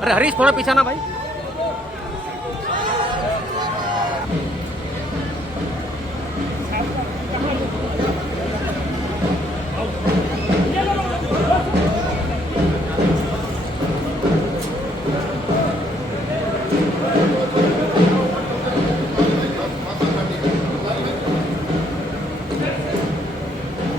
अरे हरीश थोड़ा पीछा ना भाई।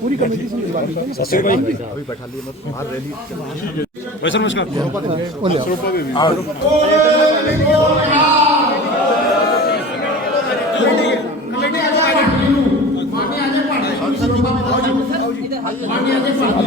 पूरी कमेटी से अभी बैठा लिए मत बाहर रैली भाई सर नमस्कार।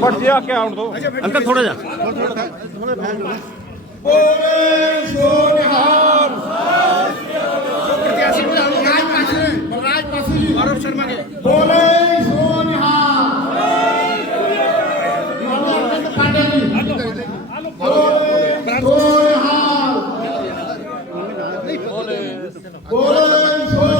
बढ़ दिया क्या दो अंकल थोड़ा जा।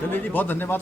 चलिए जी बहुत धन्यवाद।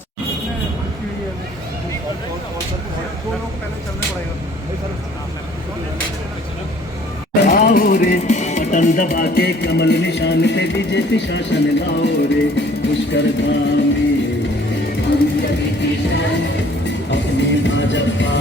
आओ रे बटन दबा के कमल निशान पे बीजेपी शासन लाओ रे पुष्कर धामी अपनी भाजपा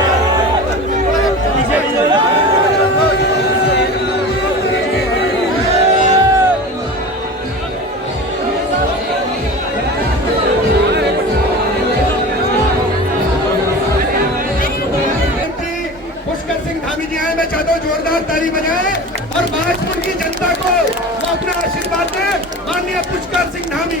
जोरदार ताली बजाएं और भाजपुर की जनता को वो अपना आशीर्वाद दें। माननीय पुष्कर सिंह धामी।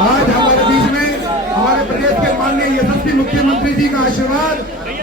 आज हमारे बीच में हमारे प्रदेश के माननीय यशस्वी मुख्यमंत्री जी का आशीर्वाद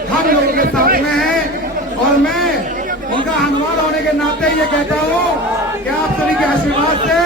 हम लोगों के साथ में है और मैं उनका हनुमान होने के नाते ये कहता हूँ कि आप सभी के आशीर्वाद से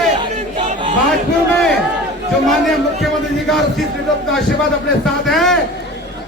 भाजपुर में जो माननीय मुख्यमंत्री जी का और उसी का आशीर्वाद अपने साथ है,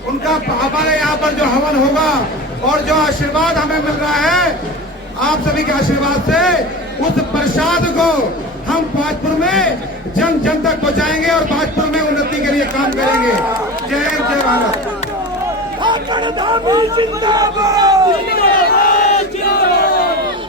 उनका हमारे यहाँ पर जो हवन होगा और जो आशीर्वाद हमें मिल रहा है आप सभी के आशीर्वाद से, उस प्रसाद को हम भाजपुर में जन जन तक पहुंचाएंगे और भाजपुर में उन्नति के लिए काम करेंगे। जय हिंद, जय भारत।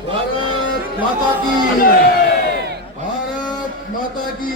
भारत माता की, भारत माता की।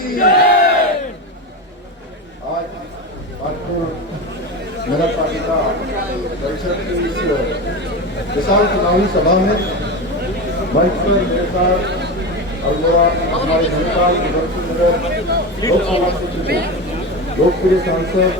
आज भाजपुर नगर पालिका परिषद की इस विशाल चुनावी सभा में मंच पर मेरे साथ हमारे धनपाल नगर लोकसभा से चुने लोकप्रिय सांसद,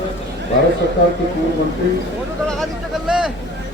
भारत सरकार के पूर्व मंत्री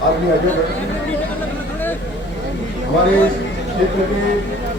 आदमी अजय भट्ट, हमारे क्षेत्र के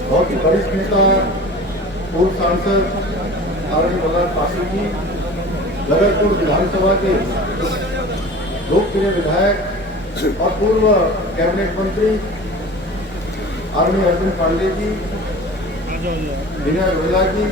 बहुत ही वरिष्ठ नेता पूर्व सांसद आदरणीय बलराम पासवान जी, नगरपुर विधानसभा के लोकप्रिय विधायक और पूर्व कैबिनेट मंत्री आदरणीय अर्जुन पांडे जी, विनय रोहिला जी,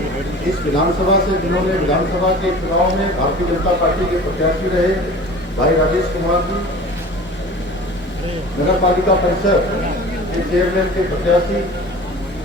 इस विधानसभा से जिन्होंने विधानसभा के चुनाव में भारतीय जनता पार्टी के प्रत्याशी रहे भाई राजेश कुमार जी, नगर पालिका परिषद के चेयरमैन के प्रत्याशी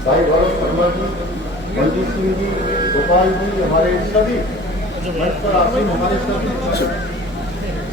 भाई गौरव शर्मा जी, मनजीत सिंह जी, गोपाल जी, हमारे सभी मंच पर आसीन हमारे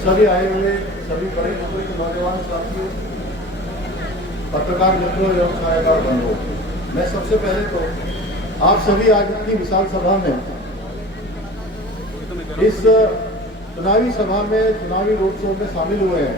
सभी आए हुए सभी बड़े बुजुर्ग नौजवान साथियों, पत्रकार मित्रों एवं सहायकार बंधुओं, मैं सबसे पहले तो आप सभी आज इतनी विशाल सभा में, इस चुनावी सभा में, चुनावी रोड शो में शामिल हुए हैं।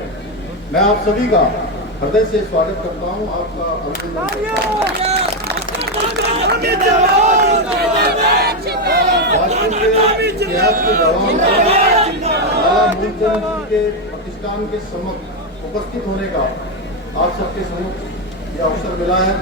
मैं आप सभी का हृदय से स्वागत करता हूं, आपका अभिनंदन के प्रतिष्ठान के समक्ष उपस्थित होने का आप सबके सम्मुख यह अवसर मिला है।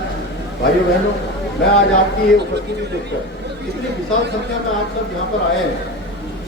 भाइयों बहनों, मैं आज आपकी ये उपस्थिति देखकर, इतनी विशाल संख्या में आप सब यहाँ पर आए हैं,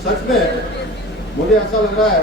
सच में मुझे ऐसा लग रहा है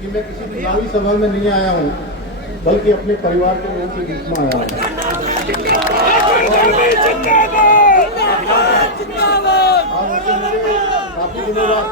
कि मैं किसी चुनावी सभा में नहीं आया हूँ, बल्कि अपने परिवार के लोगों के बीच में आया हूँ। काफी दिनों बाद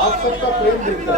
आप सबका प्रेम देखकर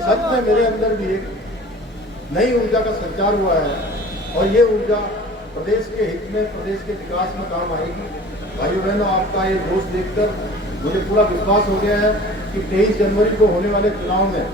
सच में मेरे अंदर भी एक नई ऊर्जा का संचार हुआ है और ये ऊर्जा प्रदेश के हित में, प्रदेश के विकास में काम आएगी। भाइयों बहनों, आपका ये जोश देखकर मुझे पूरा विश्वास हो गया है कि 23 जनवरी को होने वाले चुनाव में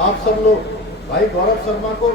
आप सब लोग भाई गौरव शर्मा को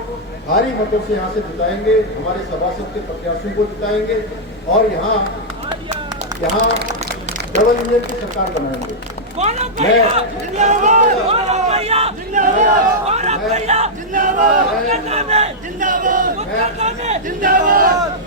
भारी मतों से यहाँ से जिताएंगे, हमारे सभासद के प्रत्याशियों को जिताएंगे और यहाँ डबल इंजन की सरकार बनाएंगे।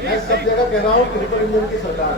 मैं सब जगह कह रहा हूँ ट्रिपल इंजन की सरकार,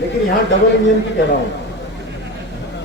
लेकिन यहाँ डबल इंजन की कह रहा हूँ।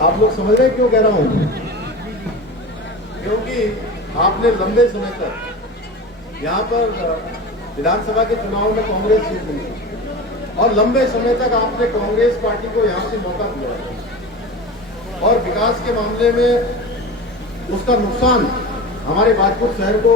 आप लोग समझ रहे क्यों कह रहा हूँ? क्योंकि आपने लंबे समय तक यहाँ पर विधानसभा के चुनाव में कांग्रेस जीत मिली और लंबे समय तक आपने कांग्रेस पार्टी को यहाँ से मौका दिया और विकास के मामले में उसका नुकसान हमारे भाजपुर शहर को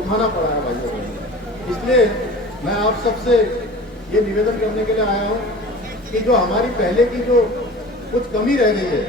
उठाना पड़ा है भाइयों। इसलिए मैं आप सबसे ये निवेदन करने के लिए आया हूँ कि जो हमारी पहले की जो कुछ कमी रह गई है,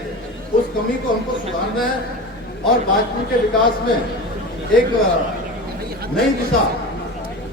उस कमी को हमको सुधारना है और भाजपुर के विकास में एक नई दिशा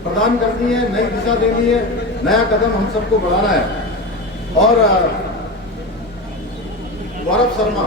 प्रदान करनी है, नई दिशा देनी है, नया कदम हम सबको बढ़ाना है। और गौरव शर्मा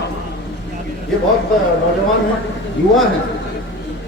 ये बहुत नौजवान हैं, युवा हैं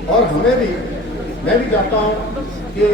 और मैं भी चाहता हूं कि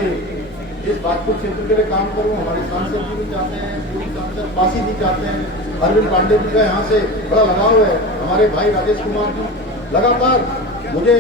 इस भाजपुर क्षेत्र के लिए काम करूं। हमारे सांसद जी भी चाहते हैं, पूर्व सांसद पासी जी चाहते हैं, अरविंद पांडे जी का यहाँ से बड़ा लगाव है, हमारे भाई राजेश कुमार जी लगातार मुझे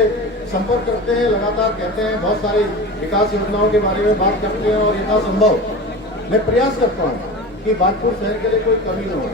संपर्क करते हैं, लगातार कहते हैं, बहुत सारी विकास योजनाओं के बारे में बात करते हैं और यथासंभव मैं प्रयास करता हूँ कि बागपुर शहर के लिए कोई कमी न हो।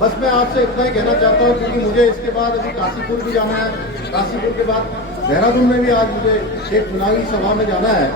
बस मैं आपसे इतना ही कहना चाहता हूँ, क्योंकि मुझे इसके बाद अभी काशीपुर भी जाना है, काशीपुर के बाद देहरादून में भी आज मुझे एक चुनावी सभा में जाना है,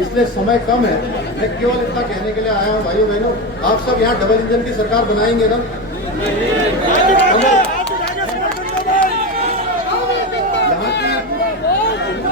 इसलिए समय कम है। मैं केवल इतना कहने के लिए आया हूँ, भाइयों बहनों, आप सब यहाँ डबल इंजन की सरकार बनाएंगे ना?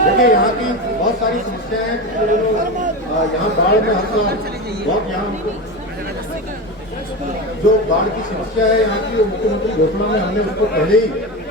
देखिए यहाँ की बहुत सारी समस्याएं हैं। पिछले दिनों यहाँ बाढ़ में हर साल बहुत यहाँ जो बाढ़ की समस्या है यहाँ की, मुख्यमंत्री घोषणा में हमने उसको पहले ही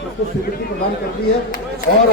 उसको स्वीकृति प्रदान कर दी है। और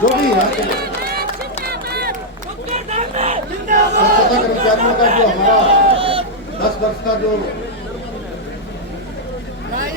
जो भी यहाँ के स्वच्छता कर्मचारियों का जो हमारा 10 वर्ष का जो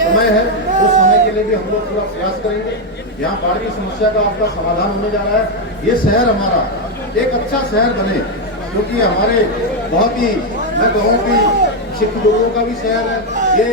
समय है, उस समय के लिए भी हम लोग पूरा प्रयास करेंगे। यहाँ बाढ़ की समस्या का आपका समाधान होने जा रहा है। ये शहर हमारा एक अच्छा शहर बने, क्योंकि हमारे बहुत ही, मैं कहूँ कि सिख लोगों का भी शहर है ये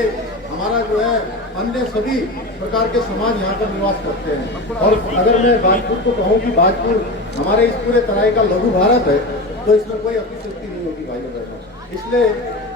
हमारा, जो है अन्य सभी प्रकार के समाज यहाँ पर निवास करते हैं। और अगर मैं बागपुर को कहूँ कि बागपुर हमारे इस पूरे तरह का लघु भारत है, तो इसमें कोई अतिशयोक्ति नहीं होगी भाई बहनों। इसलिए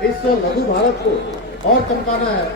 इस लघु भारत को और चमकाना है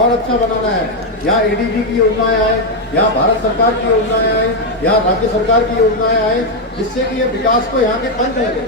और अच्छा बनाना है। यहाँ एडीबी की योजनाएं आए, यहाँ भारत सरकार की योजनाएं आए, यहाँ राज्य सरकार की योजनाएं आए, जिससे कि ये विकास को यहाँ के पंच लगे।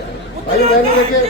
भाई बहनों देखिए,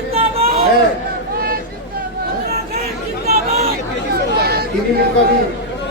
चीनी मिल का भी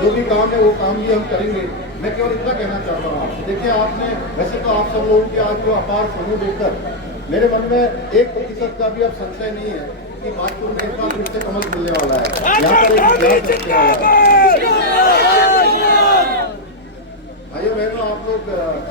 जो भी काम है वो काम भी हम करेंगे। मैं केवल इतना कहना चाहता हूँ, देखिए आपने, वैसे तो आप सब लोगों के आज जो अपार समूह देखकर मेरे मन में 1% का भी अब संशय नहीं है कि बागपुर में एक बार फिर से कमल मिलने वाला है। यहाँ पर एक भाइयों बहनों, आप लोग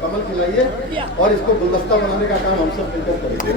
कमल खिलाइए और इसको गुलदस्ता बनाने का काम हम सब मिलकर करेंगे।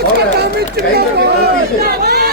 और कहीं ना कहीं गलती से,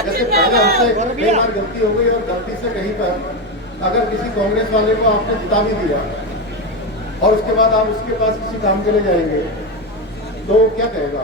जैसे पहले हमसे कई बार गलती हो गई और गलती से कहीं पर अगर किसी कांग्रेस वाले को आपने जिता भी दिया और उसके बाद आप उसके पास किसी काम के लिए जाएंगे, तो क्या कहेगा?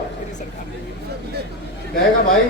कहेगा भाई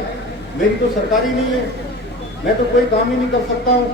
मेरी तो सरकार ही नहीं है, मैं तो कोई काम ही नहीं कर सकता हूँ,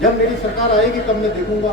जब मेरी सरकार आएगी तब मैं देखूंगा।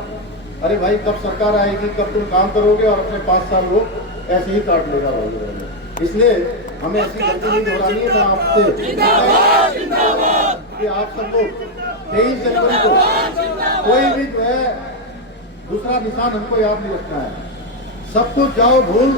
अरे भाई कब सरकार आएगी, कब तुम काम करोगे, और अपने 5 साल वो ऐसे ही काट लेगा भाई। इसलिए हमें ऐसी गलती नहीं दोहरानी है। मैं आपसे कि आप सब लोग 23 जनवरी को कोई भी जो है दूसरा निशान हमको याद नहीं रखना है। सब कुछ जाओ भूल,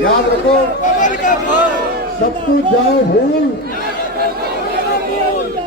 याद रखो, सब कुछ जाओ भूल।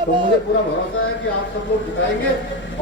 तो मुझे पूरा भरोसा है कि आप सब लोग जिताएंगे।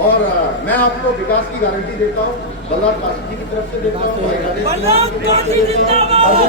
और मैं आपको विकास की गारंटी देता हूँ, बल्लाल काशी जी की तरफ से देता हूँ, अर्जुन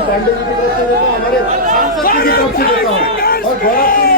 पांडे जी की तरफ से देता हूँ, हमारे सांसद जी की तरफ से देता हूँ, और गौरव सिंह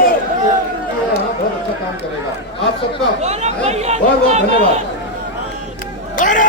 यहाँ बहुत अच्छा काम करेगा। आप सबका बहुत बहुत धन्यवाद।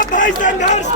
भाई संघर्ष